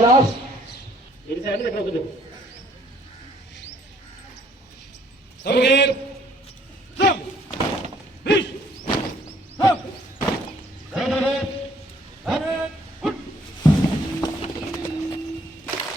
Last मेरी side में देखो देखो सब गेम सब फिश सब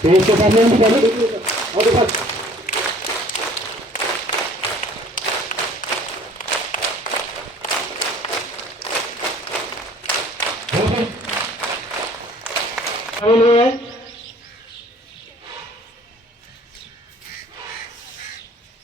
तेज के सामने भी करो और बस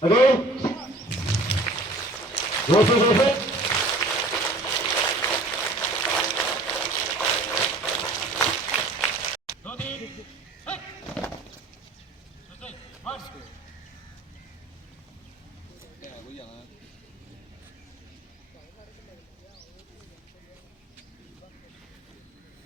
Again. Go for it.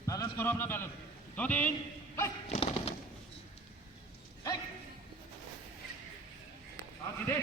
Balance करो अपना बैलेंस 2 3 सीधे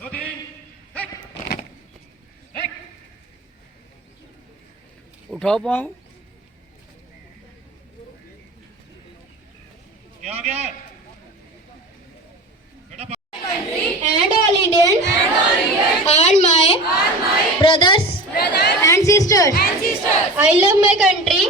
2 3 उठाओ पाओ क्या आ गया and all Indian are my brothers and sisters. I love my country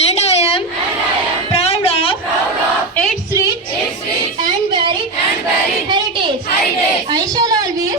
and I am proud of its rich and varied heritage. I shall always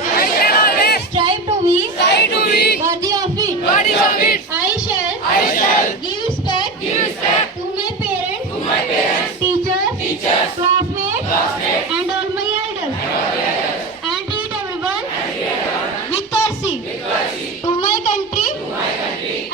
strive to be worthy of it. I shall give respect to my parents, teachers, classmates and all my elders, and treat everyone with courtesy. To my country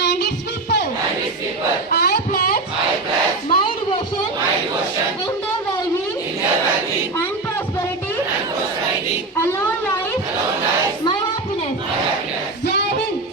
and its people, I pledge my devotion in their well-being and prosperity. Alone lies my happiness. Jai Hind.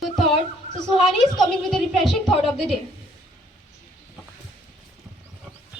Good thought. So Suhani is coming with a refreshing thought of the day.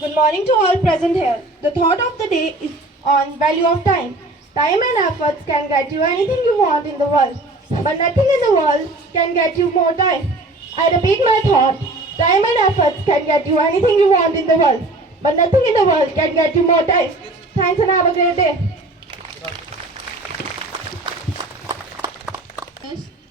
Good morning to all present here. The thought of the day is on value of time. Time and efforts can get you anything you want in the world, but nothing in the world can get you more time. I repeat my thought. Time and efforts can get you anything you want in the world, but nothing in the world can get you more time. Thanks and have a great day.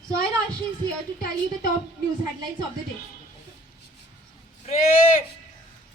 Soy Rashi is here to tell you the top news headlines of the day.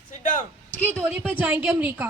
Sit down. के दौरे पर जाएंगे America.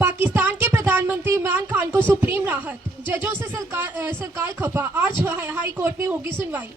Pakistan के प्रधानमंत्री इमरान खान को supreme राहत। जजों से सरकार खफा। आज हाई कोर्ट में होगी सुनवाई।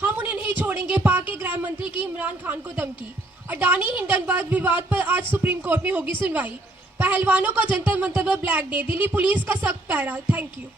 हम उन्हें नहीं छोड़ेंगे। पाक के गृह मंत्री की इमरान खान को धमकी। अडानी हिंडनबर्ग विवाद पर आज सुप्रीम कोर्ट में होगी सुनवाई। पहलवानों का जंतर मंतर पर ब्लैक डे। दिल्ली पुलिस का सख्त पहरा। Thank you.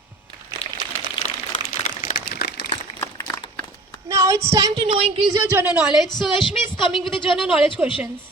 Now it's time to know increase your general knowledge. So Rashmi is coming with the general knowledge questions.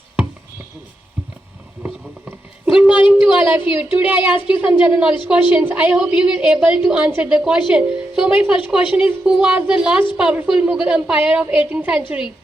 Good morning to all of you. Today I ask you some general knowledge questions. I hope you will able to answer the question. So my first question is, who was the last powerful Mughal empire of 18th century?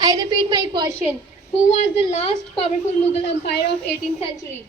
I repeat my question. Who was the last powerful Mughal empire of 18th century?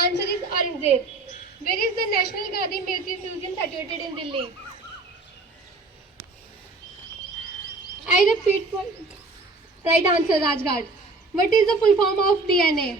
Answer is Aurangzeb. Where is the National Gandhi Museum situated in Delhi? I repeat. Right answer, Rajghat. What is the full form of DNA?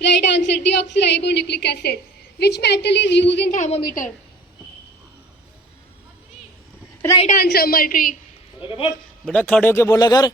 Right answer, deoxyribonucleic acid. Which metal is used in thermometer? Right answer, mercury. बेटा खड़े होके बोला कर.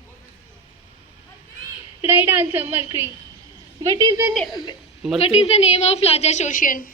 Right answer, mercury. What is the name of largest ocean?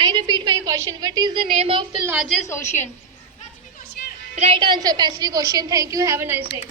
I repeat my question. What is the name of the largest ocean? Right answer, Pacific Ocean. Thank you. Have a nice day.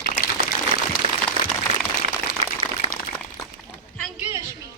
Thank you, Rashmi.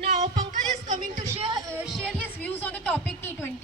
Now, Pankaj is coming to share his views on the topic T20.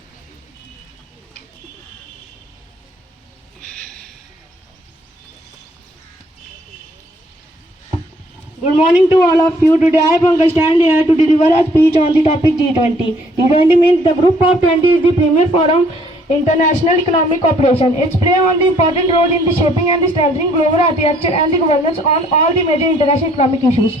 Good morning to all of you. Today I Pankaj stand here to deliver a speech on the topic G20. G20 means the Group of 20 is the premier forum international economic cooperation. It plays an important role in the shaping and the strengthening global architecture and the governance on all the major international economic issues.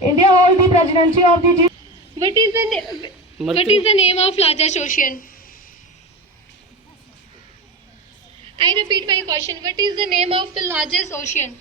India holds the presidency of the G20. What is the name of largest ocean? I repeat my question. What is the name of the largest ocean?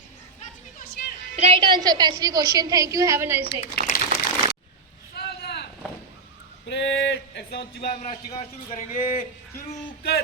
Right answer, Pacific Ocean. Thank you. Have a nice day. Parade exam की बात राष्ट्रीय शुरू करेंगे. शुरू कर.